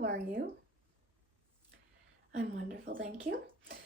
how are you? I'm wonderful, thank you.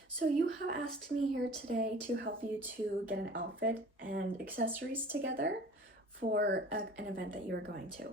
So you have asked me here today to help you to get an outfit and accessories together for an event that you are going to.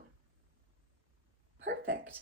Perfect.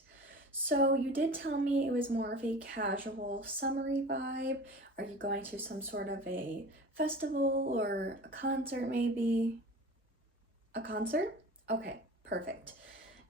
So you did tell me it was more of a casual summery vibe. Are you going to some sort of a festival or a concert maybe? A concert? Okay, perfect.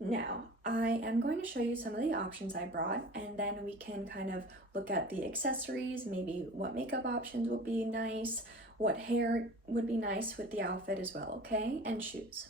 Now, I am going to show you some of the options I brought, and then we can kind of look at the accessories, maybe what makeup options would be nice, what hair would be nice with the outfit as well, okay? And shoes.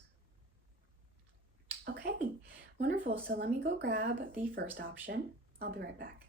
Okay, wonderful. So let me go grab the first option. I'll be right back.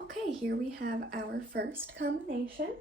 Okay, here we have our first combination.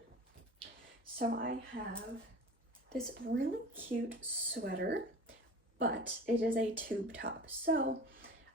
So I have this really cute sweater, but it is a tube top. So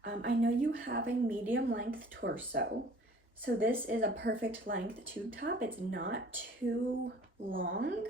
I know you have a medium length torso, so this is a perfect length tube top. It's not too long,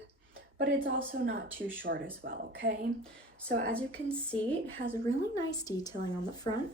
but it's also not too short as well, okay? So as you can see, it has really nice detailing on the front.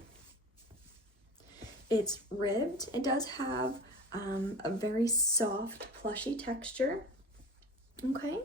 It's ribbed. It does have a very soft, plushy texture, okay?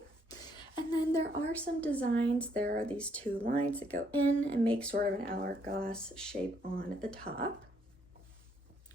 And then there are some designs. There are these two lines that go in and make sort of an hourglass shape on the top.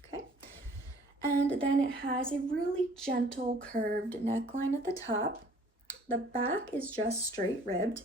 Okay. And then it has a really gentle curved neckline at the top. The back is just straight ribbed.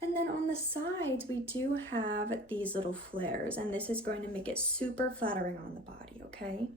And then on the sides, we do have these little flares, and this is going to make it super flattering on the body, okay?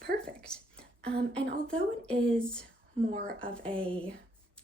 Perfect. And although it is more of a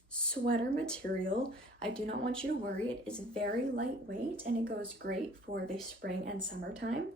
sweater material, I do not want you to worry. It is very lightweight and it goes great for the spring and summertime.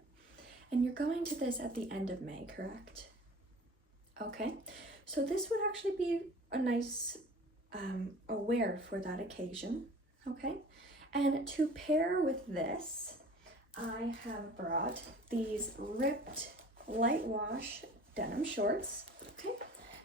And you're going to this at the end of May, correct? Okay, so this would actually be a nice wear for that occasion, okay? And to pair with this, I have brought these ripped light wash denim shorts, okay?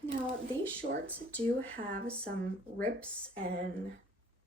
Now, these shorts do have some rips and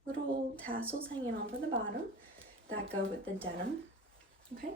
little tassels hanging off of the bottom that go with the denim, okay?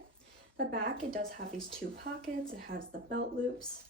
The back, it does have these two pockets. It has the belt loops.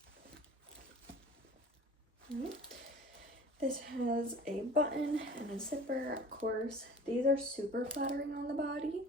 Right. This has a button and a zipper, of course. These are super flattering on the body,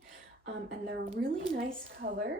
and they're really nice color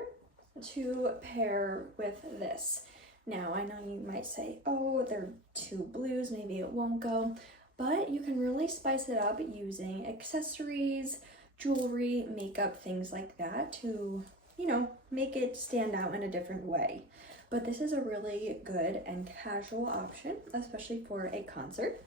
to pair with this. Now, I know you might say, oh, they're two blues, maybe it won't go, but you can really spice it up using accessories, jewelry, makeup, things like that to, you know, make it stand out in a different way. But this is a really good and casual option, especially for a concert.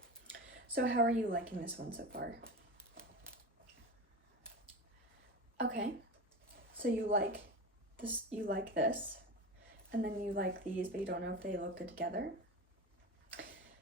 So how are you liking this one so far? Okay, so you like this. And then you like these, but you don't know if they look good together.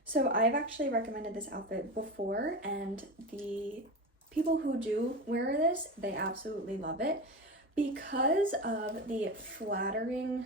So I've actually recommended this outfit before, and the people who do wear this, they absolutely love it because of the flattering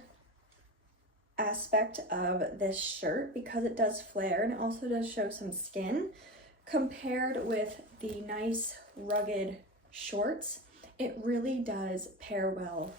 aspect of this shirt, because it does flare and it also does show some skin compared with the nice rugged shorts. It really does pair well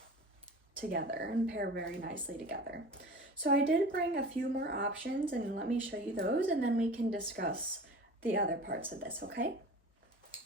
together and pair very nicely together. So I did bring a few more options, and let me show you those, and then we can discuss the other parts of this, okay?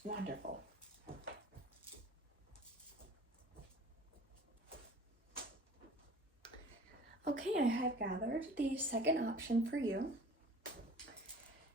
Wonderful. Okay, I have gathered the second option for you.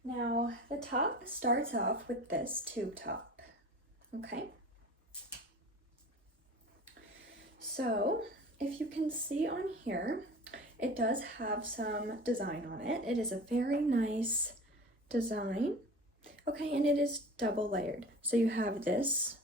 Now, the top starts off with this tube top, okay? So, if you can see on here, it does have some design on it. It is a very nice design. Okay, and it is double layered. So you have this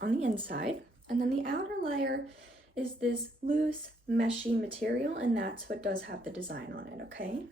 on the inside, and then the outer layer is this loose, meshy material, and that's what does have the design on it, okay?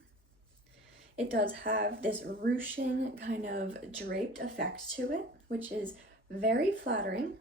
It does have this ruching kind of draped effect to it, which is very flattering.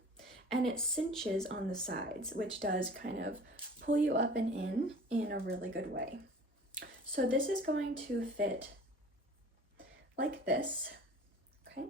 And it cinches on the sides, which does kind of pull you up and in a really good way. So this is going to fit like this, okay?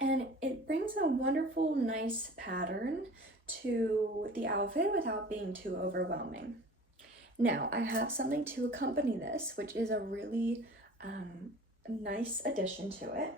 And it brings a wonderful, nice pattern to the outfit without being too overwhelming. Now, I have something to accompany this, which is a really nice addition to it.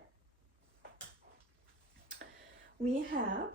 We have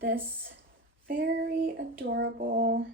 this very adorable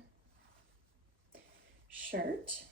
shirt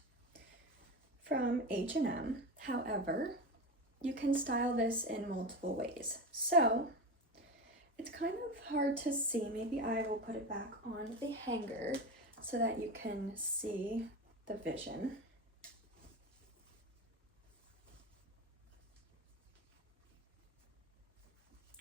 from H&M. However, you can style this in multiple ways. So it's kind of hard to see. Maybe I will put it back on the hanger so that you can see the vision.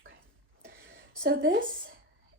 Okay. So this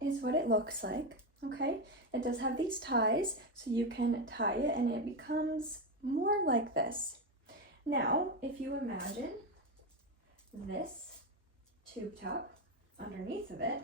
is what it looks like, okay? It does have these ties, so you can tie it and it becomes more like this. Now, if you imagine this tube top underneath of it,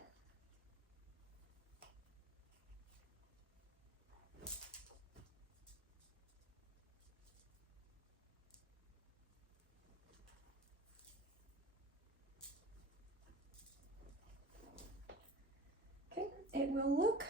okay, it will look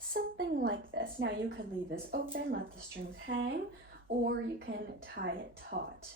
something like this. Now you could leave this open, let the strings hang, or you can tie it taut.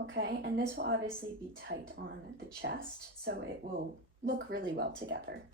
Okay, and this will obviously be tight on the chest, so it will look really well together.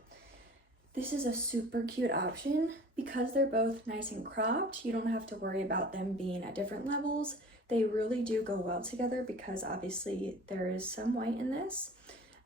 This is a super cute option because they're both nice and cropped. You don't have to worry about them being at different levels. They really do go well together because obviously there is some white in this,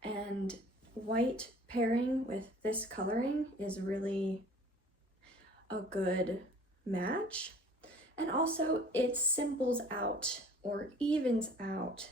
and white pairing with this coloring is really a good match. And also it simples out or evens out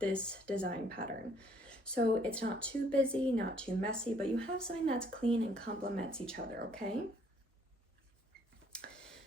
this design pattern. So it's not too busy, not too messy, but you have something that's clean and complements each other, okay?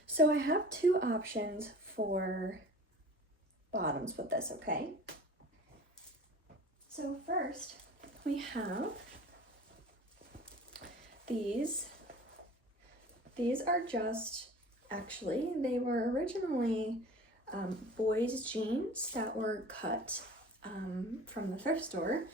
So I have two options for bottoms with this, okay? So first we have these. These are just, actually, they were originally boys' jeans that were cut from the thrift store,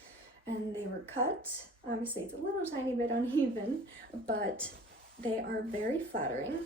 and they were cut. Obviously, it's a little tiny bit uneven, but they are very flattering.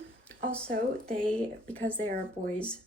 Also, because they are boys'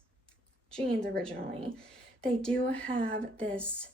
jeans originally, they do have this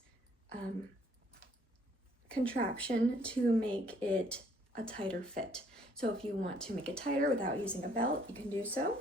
contraption to make it a tighter fit. So if you want to make it tighter without using a belt, you can do so.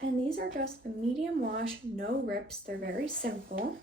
And these are just the medium wash, no rips. They're very simple,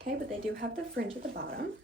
okay, but they do have the fringe at the bottom.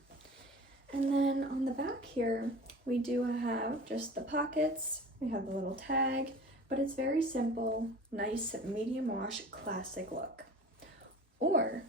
And then on the back here, we do have just the pockets. We have the little tag, but it's very simple, nice medium wash, classic look. Or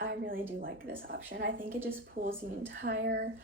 I really do like this option. I think it just pulls the entire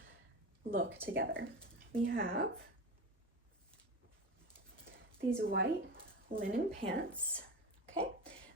look together. We have these white linen pants, okay?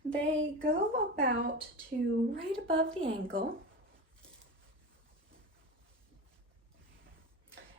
They go about to right above the ankle.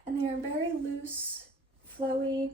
And they are very loose, flowy,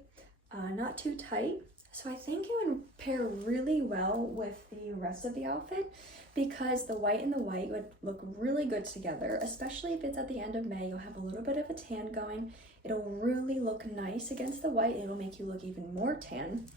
not too tight. So I think it would pair really well with the rest of the outfit because the white and the white would look really good together, especially if it's at the end of May. You'll have a little bit of a tan going. It'll really look nice against the white. It'll make you look even more tan.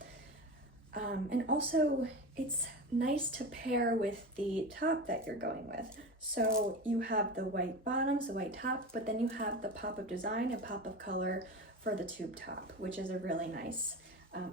And also, it's nice to pair with the top that you're going with. So you have the white bottoms, the white top, but then you have the pop of design and pop of color for the tube top, which is a really nice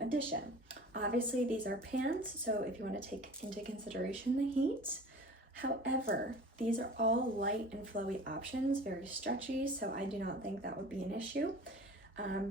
addition. Obviously, these are pants, so if you want to take into consideration the heat. However, these are all light and flowy options, very stretchy, so I do not think that would be an issue.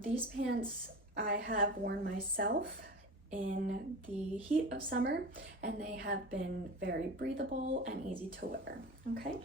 These pants I have worn myself in the heat of summer, and they have been very breathable and easy to wear, okay?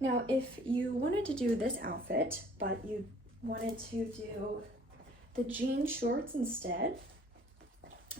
Now, if you wanted to do this outfit, but you wanted to do the jean shorts instead,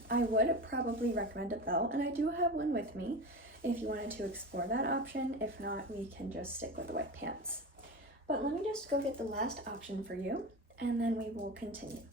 I would probably recommend a belt, and I do have one with me if you wanted to explore that option. If not, we can just stick with the white pants. But let me just go get the last option for you, and then we will continue.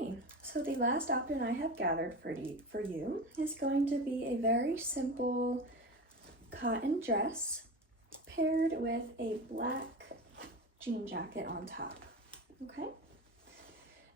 Okay, so the last option I have gathered for you is going to be a very simple cotton dress paired with a black jean jacket on top, okay?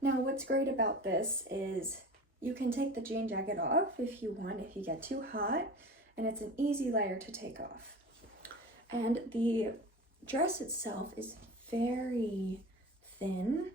Now what's great about this is you can take the jean jacket off if you want, if you get too hot, and it's an easy layer to take off. And the dress itself is very thin,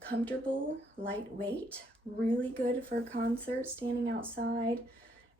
comfortable, lightweight, really good for concerts, standing outside,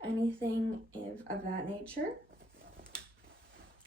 anything of that nature.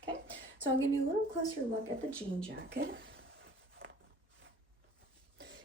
Okay, so I'll give you a little closer look at the jean jacket.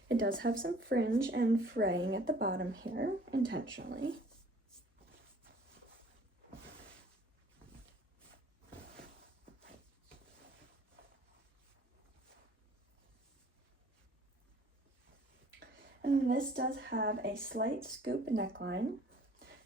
It does have some fringe and fraying at the bottom here, intentionally. And this does have a slight scoop neckline.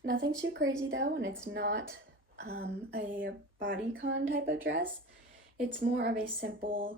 Nothing too crazy though, and it's not a bodycon type of dress. It's more of a simple,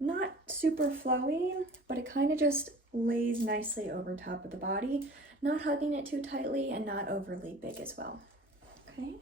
not super flowy, but it kind of just lays nicely over top of the body, not hugging it too tightly and not overly big as well. Okay.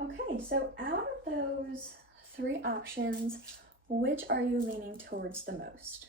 Okay, so out of those 3 options, which are you leaning towards the most?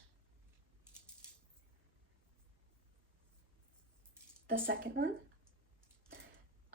The second one?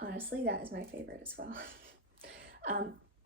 Honestly, that is my favorite as well.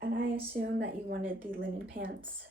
And I assume that you wanted the linen pants.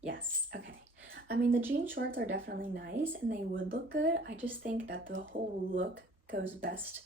Yes, okay. I mean, the jean shorts are definitely nice and they would look good. I just think that the whole look goes best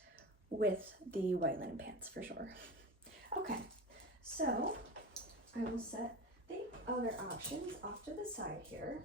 with the white linen pants for sure. Okay, so I will set the other options off to the side here.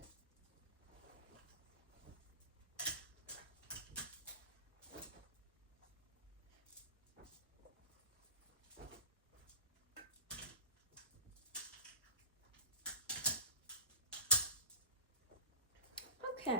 Okay.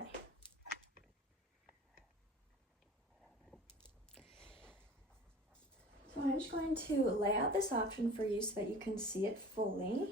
So I'm just going to lay out this option for you so that you can see it fully.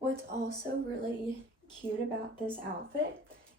What's also really cute about this outfit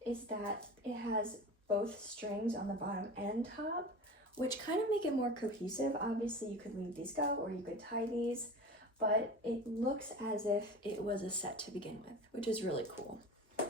is that it has both strings on the bottom and top, which kind of make it more cohesive. Obviously, you could leave these go or you could tie these, but it looks as if it was a set to begin with, which is really cool.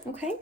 Okay,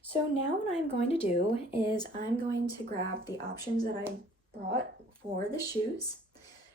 so now what I'm going to do is I'm going to grab the options that I brought for the shoes,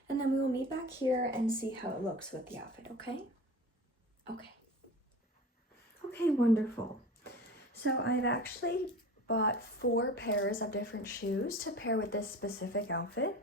and then we will meet back here and see how it looks with the outfit, okay? Okay. Okay, wonderful. So I've actually bought 4 pairs of different shoes to pair with this specific outfit.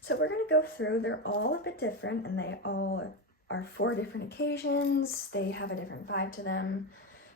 So we're gonna go through, they're all a bit different and they all are for different occasions. They have a different vibe to them.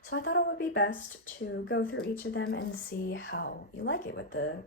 So I thought it would be best to go through each of them and see how you like it with the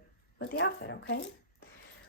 outfit, okay?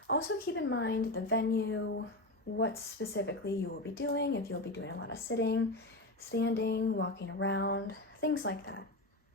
Also keep in mind the venue, what specifically you will be doing, if you'll be doing a lot of sitting, standing, walking around, things like that,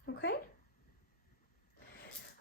okay?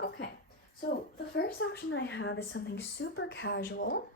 Okay, so the first option I have is something super casual.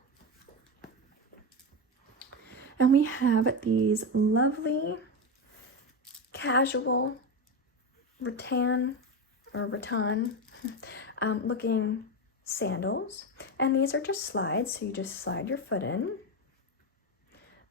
And we have these lovely casual rattan looking sandals. And these are just slides, so you just slide your foot in.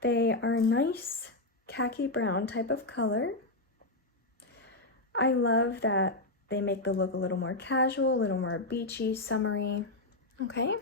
They are a nice khaki brown type of color. I love that they make the look a little more casual, a little more beachy, summery. Okay.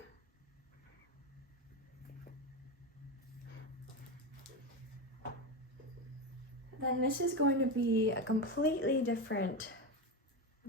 Then this is going to be a completely different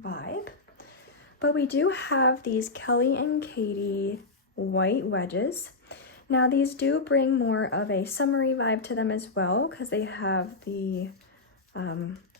vibe, but we do have these Kelly and Katie white wedges. Now these do bring more of a summery vibe to them as well because they have the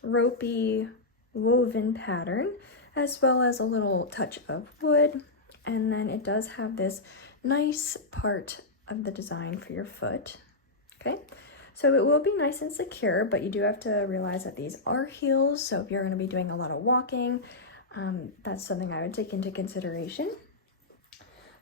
ropey woven pattern, as well as a little touch of wood. And then it does have this nice part of the design for your foot. Okay, so it will be nice and secure, but you do have to realize that these are heels. So if you're going to be doing a lot of walking, that's something I would take into consideration.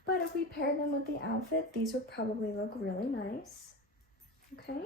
But if we pair them with the outfit, these would probably look really nice. Okay.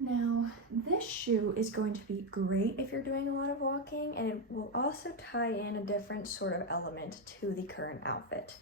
Now, this shoe is going to be great if you're doing a lot of walking, and it will also tie in a different sort of element to the current outfit.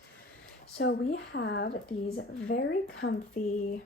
So we have these very comfy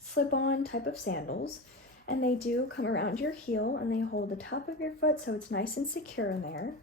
slip-on type of sandals, and they do come around your heel and they hold the top of your foot so it's nice and secure in there.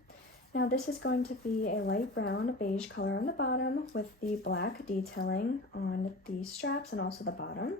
Now this is going to be a light brown, a beige color on the bottom with the black detailing on the straps and also the bottom.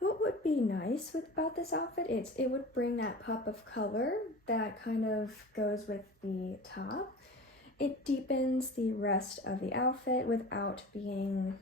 What would be nice about this outfit is it would bring that pop of color that kind of goes with the top. It deepens the rest of the outfit without being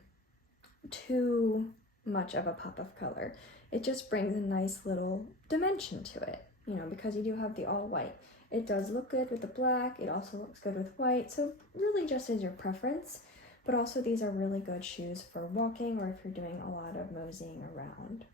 too much of a pop of color. It just brings a nice little dimension to it, you know, because you do have the all white. It does look good with the black. It also looks good with white. So really just is your preference. But also these are really good shoes for walking or if you're doing a lot of moseying around.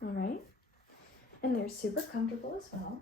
All right. And they're super comfortable as well.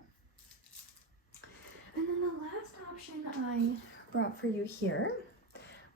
And then the last option I brought for you here,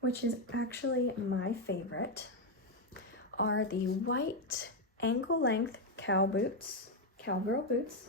which is actually my favorite, are the white ankle length cowgirl boots.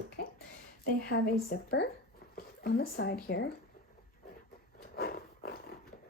Okay. They have a zipper on the side here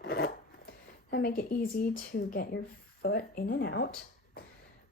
that make it easy to get your foot in and out.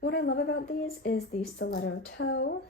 What I love about these is the stiletto toe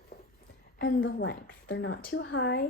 and the length. They're not too high,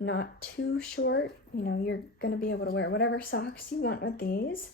not too short. You know, you're gonna be able to wear whatever socks you want with these.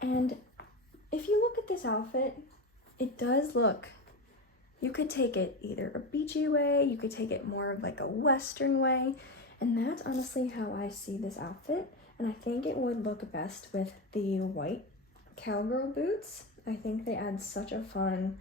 And if you look at this outfit, it does look, you could take it either a beachy way, you could take it more of like a Western way, and that's honestly how I see this outfit. And I think it would look best with the white cowgirl boots. I think they add such a fun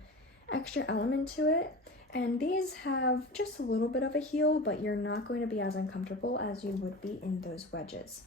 extra element to it. And these have just a little bit of a heel, but you're not going to be as uncomfortable as you would be in those wedges.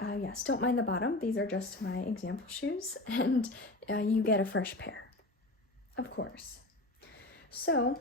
Yes, don't mind the bottom. These are just my example shoes, and you get a fresh pair, of course. So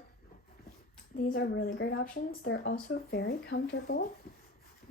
these are really great options. They're also very comfortable,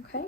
okay?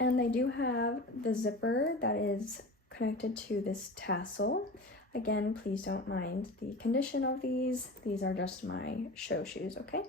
And they do have the zipper that is connected to this tassel. Again, please don't mind the condition of these. These are just my show shoes, okay?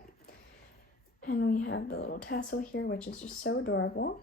And we have the little tassel here, which is just so adorable.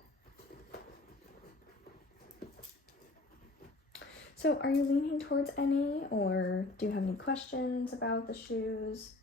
So are you leaning towards any, or do you have any questions about the shoes?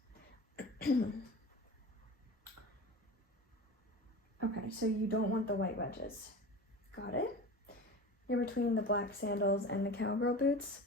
Okay, so you don't want the white wedges. Got it? You're between the black sandals and the cowgirl boots?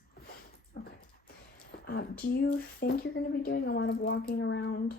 Okay. Do you think you're going to be doing a lot of walking around?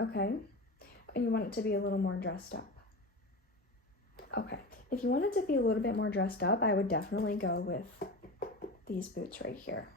Okay. And you want it to be a little more dressed up? Okay. If you want it to be a little bit more dressed up, I would definitely go with these boots right here.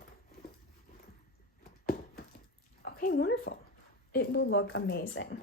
Okay, wonderful. It will look amazing.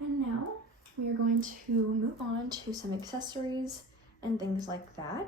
And now we are going to move on to some accessories and things like that.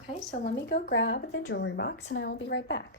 Okay, so let me go grab the jewelry box and I will be right back.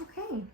Okay,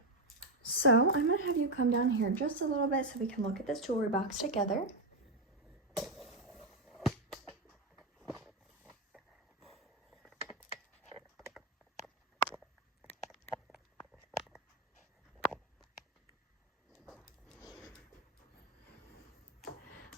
so I'm gonna have you come down here just a little bit so we can look at this jewelry box together.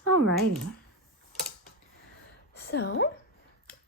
Alrighty. So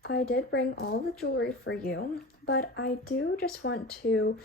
I did bring all the jewelry for you, but I do just want to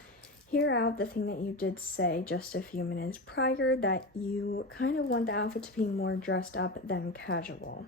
hear out the thing that you did say just a few minutes prior, that you kind of want the outfit to be more dressed up than casual.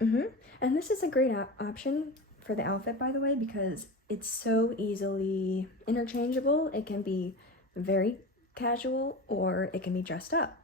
And this is a great option for the outfit, by the way, because it's so easily interchangeable. It can be very casual or it can be dressed up,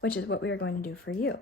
which is what we are going to do for you.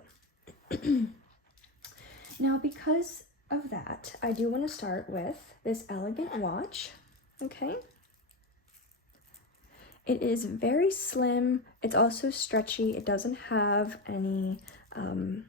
Now, because of that, I do want to start with this elegant watch, okay? It is very slim. It's also stretchy. It doesn't have any, you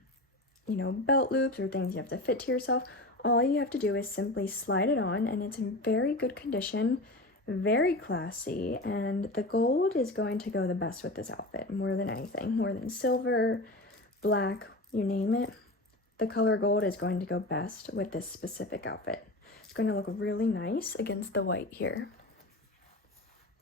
know, belt loops or things you have to fit to yourself. All you have to do is simply slide it on, and it's in very good condition, very classy, and the gold is going to go the best with this outfit, more than anything, more than silver, black, you name it. The color gold is going to go best with this specific outfit. It's going to look really nice against the white here.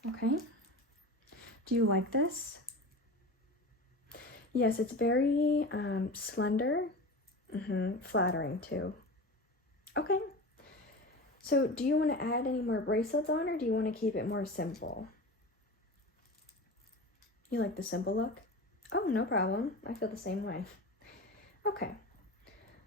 Okay. Do you like this? Yes, it's very slender, flattering too. Okay. So do you want to add any more bracelets on, or do you want to keep it more simple? You like the simple look? Oh, no problem. I feel the same way. Okay.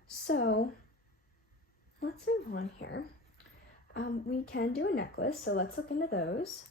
So let's move on here. We can do a necklace, so let's look into those.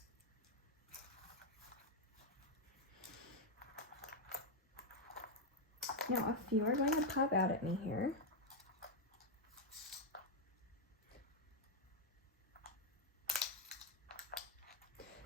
Now, a few are going to pop out at me here.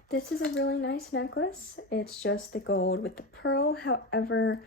This is a really nice necklace. It's just the gold with the pearl. However,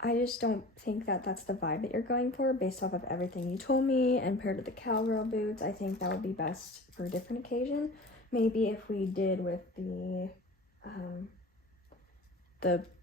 I just don't think that that's the vibe that you're going for based off of everything you told me, and paired with the cowgirl boots. I think that would be best for a different occasion. Maybe if we did with the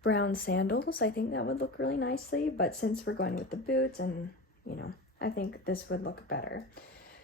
brown sandals, I think that would look really nicely, but since we're going with the boots, and you know, I think this would look better.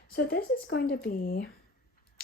So this is going to be,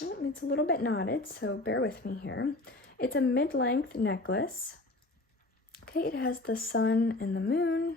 it's a little bit knotted, so bear with me here. It's a mid-length necklace. Okay, it has the sun and the moon,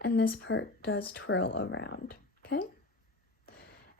and this part does twirl around, okay?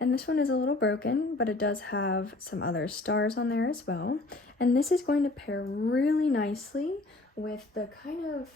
And this one is a little broken, but it does have some other stars on there as well. And this is going to pair really nicely with the kind of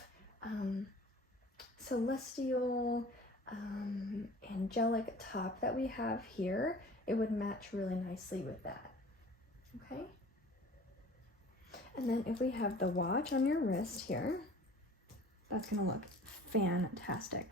celestial, angelic top that we have here. It would match really nicely with that, okay? And then if we have the watch on your wrist here, that's gonna look fantastic.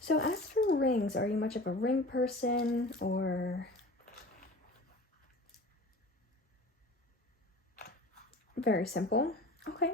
So as for rings, are you much of a ring person, or very simple? Okay.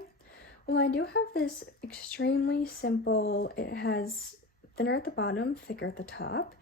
Well, I do have this extremely simple, it has thinner at the bottom, thicker at the top.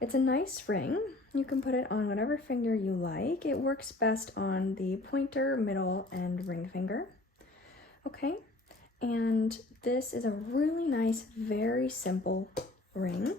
It's a nice ring. You can put it on whatever finger you like. It works best on the pointer, middle, and ring finger. Okay. And this is a really nice, very simple ring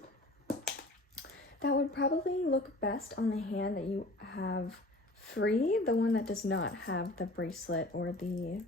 that would probably look best on the hand that you have free, the one that does not have the bracelet or the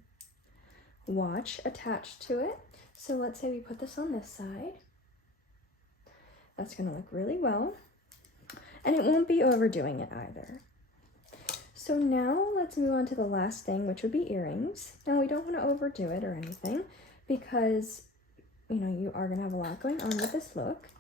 watch attached to it. So let's say we put this on this side. That's going to look really well, and it won't be overdoing it either. So now let's move on to the last thing, which would be earrings. Now we don't want to overdo it or anything, because you know you are going to have a lot going on with this look.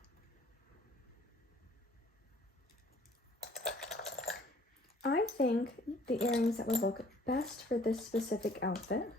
I think the earrings that would look best for this specific outfit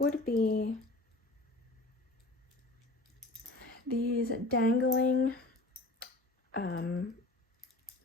would be these dangling,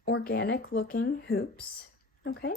organic looking hoops, okay?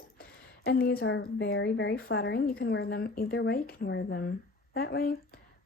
And these are very, very flattering. You can wear them either way. You can wear them that way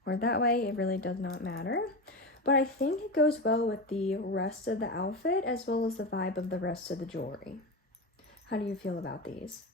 or that way. It really does not matter. But I think it goes well with the rest of the outfit as well as the vibe of the rest of the jewelry. How do you feel about these?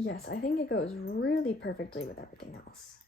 Yes, I think it goes really perfectly with everything else.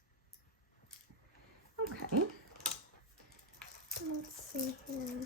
Okay. Let's see here.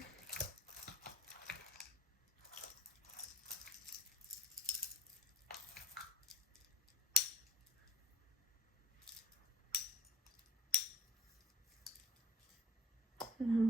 Okay.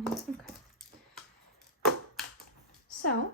So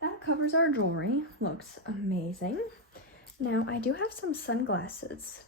that covers our jewelry. Looks amazing. Now I do have some sunglasses.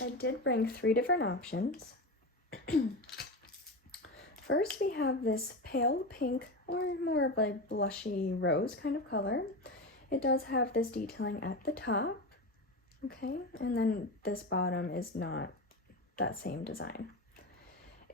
I did bring 3 different options. First, we have this pale pink, or more of a blushy rose kind of color. It does have this detailing at the top, okay, and then this bottom is not that same design.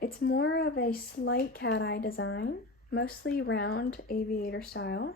It's more of a slight cat eye design, mostly round aviator style.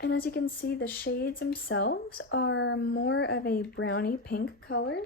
And as you can see, the shades themselves are more of a brownie pink color.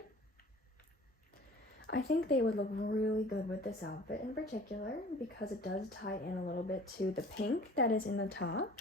I think they would look really good with this outfit in particular because it does tie in a little bit to the pink that is in the top.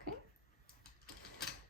Okay.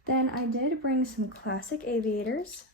Then I did bring some classic aviators.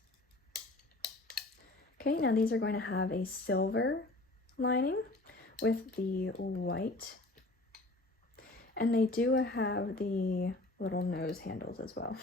Okay, now these are going to have a silver lining with the white. And they do have the little nose handles as well.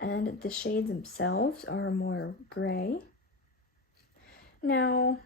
And the shades themselves are more gray. Now,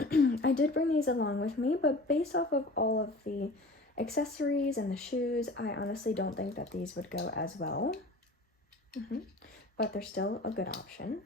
I did bring these along with me, but based off of all of the accessories and the shoes, I honestly don't think that these would go as well. But they're still a good option.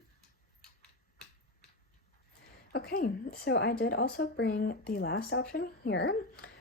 Okay, so I did also bring the last option here,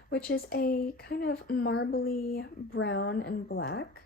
which is a kind of marbly brown and black.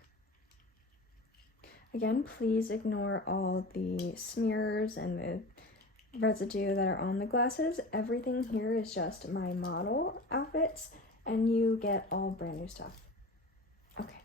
Again, please ignore all the smears and the residue that are on the glasses. Everything here is just my model outfits, and you get all brand new stuff. Okay,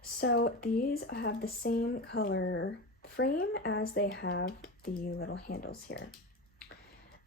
so these have the same color frame as they have the little handles here.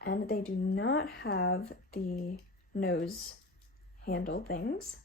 And they do not have the nose handle things.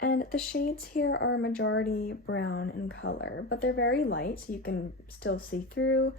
And the shades here are majority brown in color, but they're very light, so you can still see through.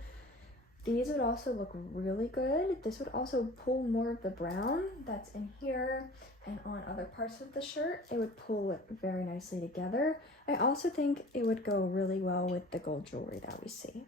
These would also look really good. This would also pull more of the brown that's in here and on other parts of the shirt. It would pull it very nicely together. I also think it would go really well with the gold jewelry that we see.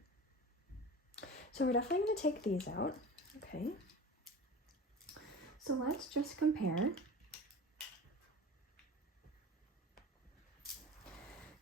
So we're definitely going to take these out. Okay, so let's just compare.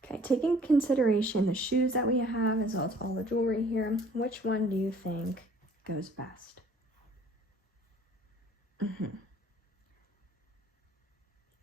Okay, taking consideration the shoes that we have as well as all the jewelry here, which one do you think goes best?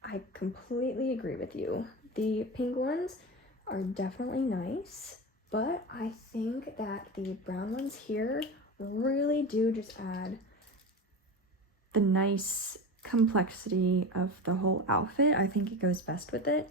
I completely agree with you. The pink ones are definitely nice, but I think that the brown ones here really do just add the nice complexity of the whole outfit. I think it goes best with it.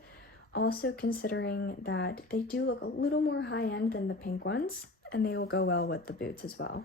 Also considering that they do look a little more high-end than the pink ones, and they will go well with the boots as well.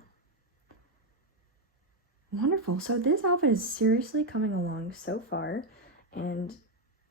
Wonderful. So this outfit is seriously coming along so far, and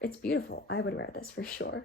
it's beautiful. I would wear this for sure.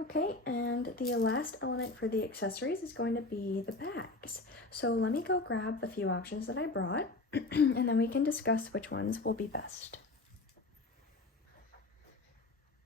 Okay, and the last element for the accessories is going to be the bags. So let me go grab the few options that I brought, and then we can discuss which ones will be best.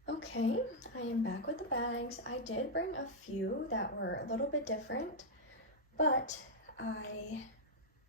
Okay, I am back with the bags. I did bring a few that were a little bit different, but I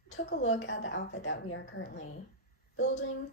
took a look at the outfit that we are currently building,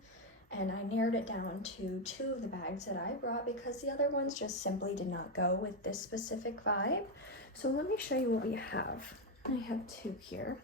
and I narrowed it down to 2 of the bags that I brought because the other ones just simply did not go with this specific vibe. So let me show you what we have. I have 2 here.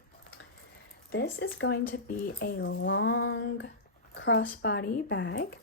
This is going to be a long crossbody bag,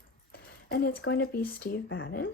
and it's going to be Steve Madden,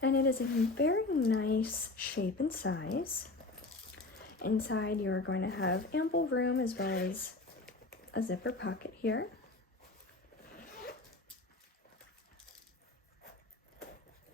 and it is a very nice shape and size. Inside you're going to have ample room as well as a zipper pocket here.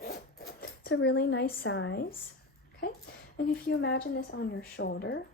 It's a really nice size, okay? And if you imagine this on your shoulder,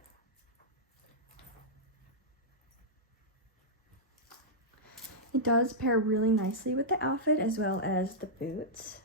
it does pair really nicely with the outfit as well as the boots.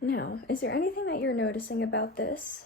Now, is there anything that you're noticing about this?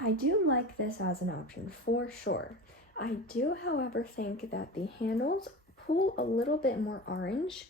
I do like this as an option for sure. I do, however, think that the handles pull a little bit more orange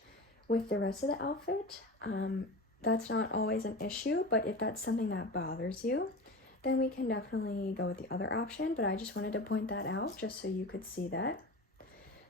with the rest of the outfit. That's not always an issue, but if that's something that bothers you, then we can definitely go with the other option, but I just wanted to point that out just so you could see that.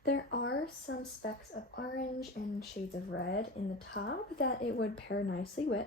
There are some specks of orange and shades of red in the top that it would pair nicely with,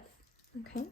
okay?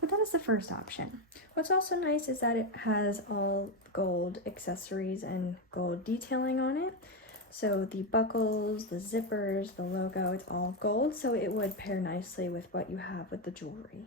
But that is the first option. What's also nice is that it has all gold accessories and gold detailing on it. So the buckles, the zippers, the logo, it's all gold, so it would pair nicely with what you have with the jewelry.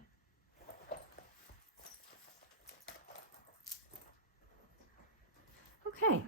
Okay.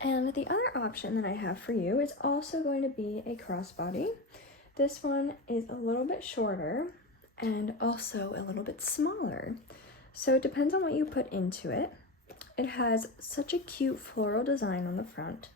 And the other option that I have for you is also going to be a crossbody. This one is a little bit shorter and also a little bit smaller. So it depends on what you put into it. It has such a cute floral design on the front.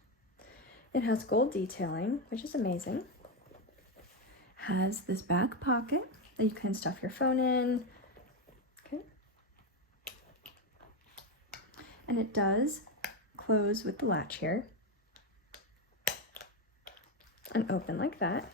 It has gold detailing, which is amazing. Has this back pocket that you can stuff your phone in. Okay. And it does close with the latch here and open like that.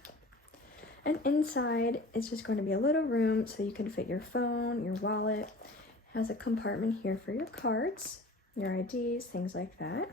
And inside is just going to be a little room so you can fit your phone, your wallet. It has a compartment here for your cards, your IDs, things like that.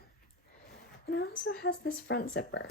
And it also has this front zipper,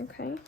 okay?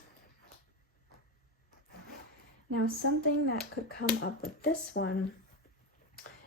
Now, something that could come up with this one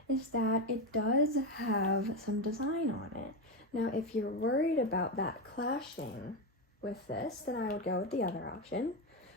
is that it does have some design on it. Now, if you're worried about that clashing with this, then I would go with the other option.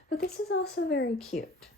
But this is also very cute.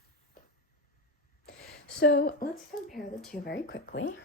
So let's compare the two very quickly.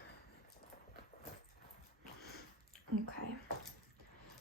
Okay.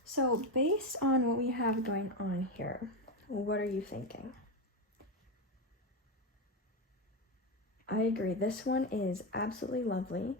So based on what we have going on here, what are you thinking? I agree. This one is absolutely lovely.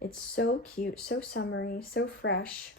It's so cute, so summery, so fresh.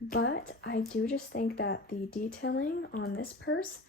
But I do just think that the detailing on this purse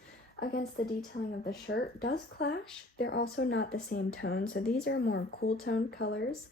against the detailing of the shirt does clash. They're also not the same tone. So these are more cool toned colors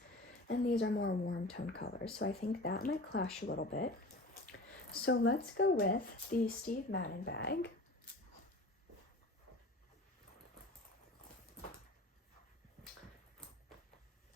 and these are more warm toned colors. So I think that might clash a little bit. So let's go with the Steve Madden bag.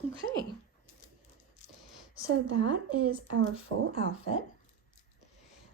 Okay. So that is our full outfit.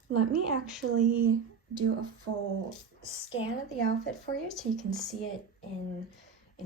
Let me actually do a full scan of the outfit for you so you can see it in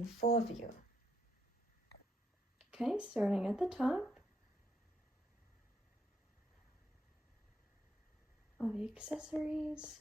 full view. Okay, starting at the top. All the accessories,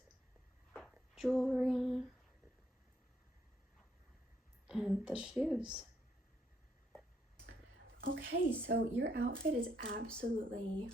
jewelry, and the shoes. Okay, so your outfit is absolutely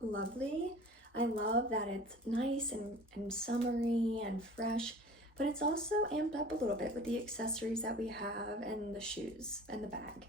lovely. I love that it's nice and summery and fresh, but it's also amped up a little bit with the accessories that we have and the shoes and the bag.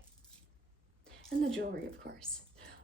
And the jewelry, of course.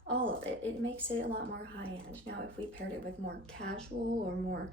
All of it. It makes it a lot more high-end. Now, if we paired it with more casual or more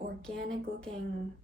organic looking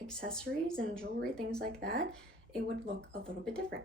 accessories and jewelry, things like that, it would look a little bit different.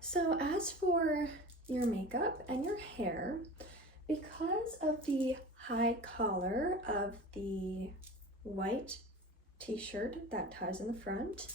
So as for your makeup and your hair, because of the high collar of the white t-shirt that ties in the front,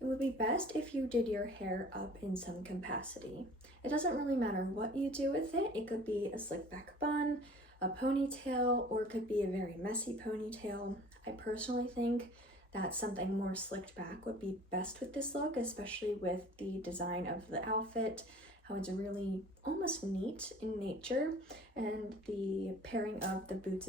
it would be best if you did your hair up in some capacity. It doesn't really matter what you do with it. It could be a slick back bun, a ponytail, or it could be a very messy ponytail. I personally think that something more slicked back would be best with this look, especially with the design of the outfit, how it's really almost neat in nature, and the pairing of the boots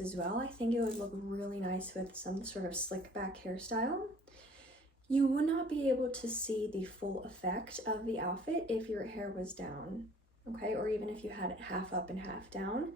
as well. I think it would look really nice with some sort of slick back hairstyle. You would not be able to see the full effect of the outfit if your hair was down, okay? Or even if you had it half up and half down,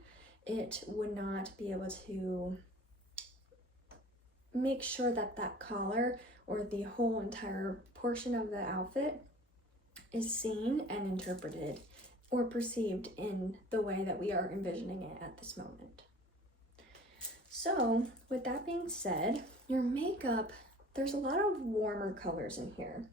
it would not be able to make sure that that collar or the whole entire portion of the outfit is seen and interpreted or perceived in the way that we are envisioning it at this moment. So with that being said, your makeup, there's a lot of warmer colors in here.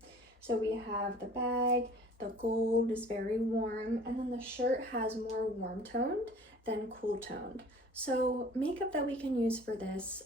So we have the bag, the gold is very warm, and then the shirt has more warm toned than cool toned. So makeup that we can use for this,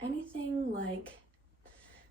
anything like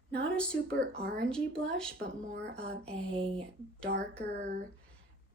not a super orangey blush, but more of a darker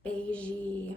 beigey,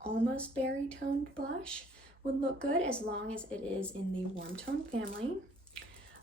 almost berry toned blush would look good as long as it is in the warm tone family.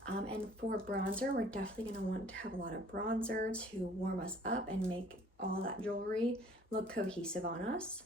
And for bronzer, we're definitely gonna want to have a lot of bronzer to warm us up and make all that jewelry look cohesive on us.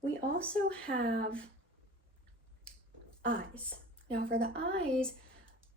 We also have eyes. Now for the eyes,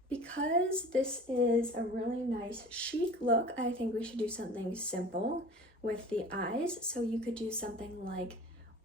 because this is a really nice chic look, I think we should do something simple with the eyes. So you could do something like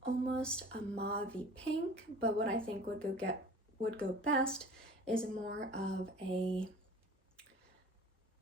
almost a mauve-y pink, but what I think would go best is more of a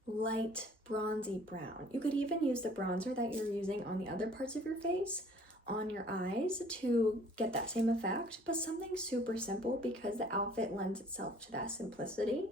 light bronzy brown. You could even use the bronzer that you're using on the other parts of your face on your eyes to get that same effect, but something super simple because the outfit lends itself to that simplicity.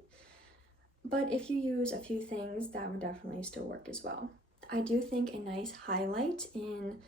But if you use a few things, that would definitely still work as well. I do think a nice highlight in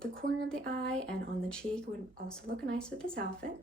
the corner of the eye and on the cheek would also look nice with this outfit.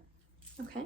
Okay.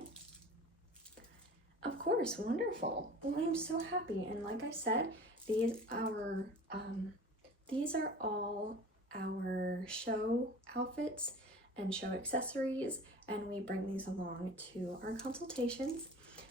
Of course, wonderful. Well, I'm so happy. And like I said, these are all our show outfits and show accessories, and we bring these along to our consultations.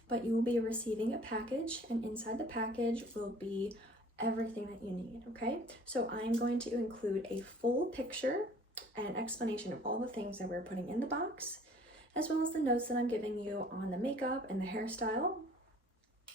But you will be receiving a package, and inside the package will be everything that you need, okay? So I'm going to include a full picture and explanation of all the things that we're putting in the box, as well as the notes that I'm giving you on the makeup and the hairstyle.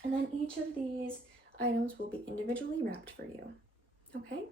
And then each of these items will be individually wrapped for you, okay?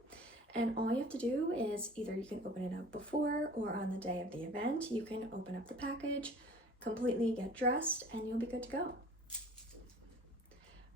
And all you have to do is either you can open it up before or on the day of the event, you can open up the package, completely get dressed, and you'll be good to go.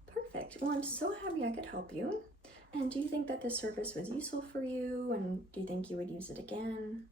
Perfect. Well, I'm so happy I could help you. And do you think that this service was useful for you? And do you think you would use it again?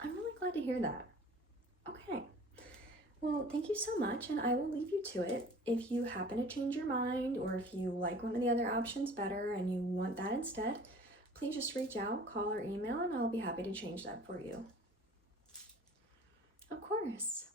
I'm really glad to hear that. Okay. Well, thank you so much, and I will leave you to it. If you happen to change your mind, or if you like one of the other options better and you want that instead, please just reach out, call or email, and I'll be happy to change that for you. Of course.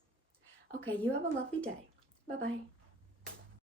Okay, you have a lovely day. Bye-bye.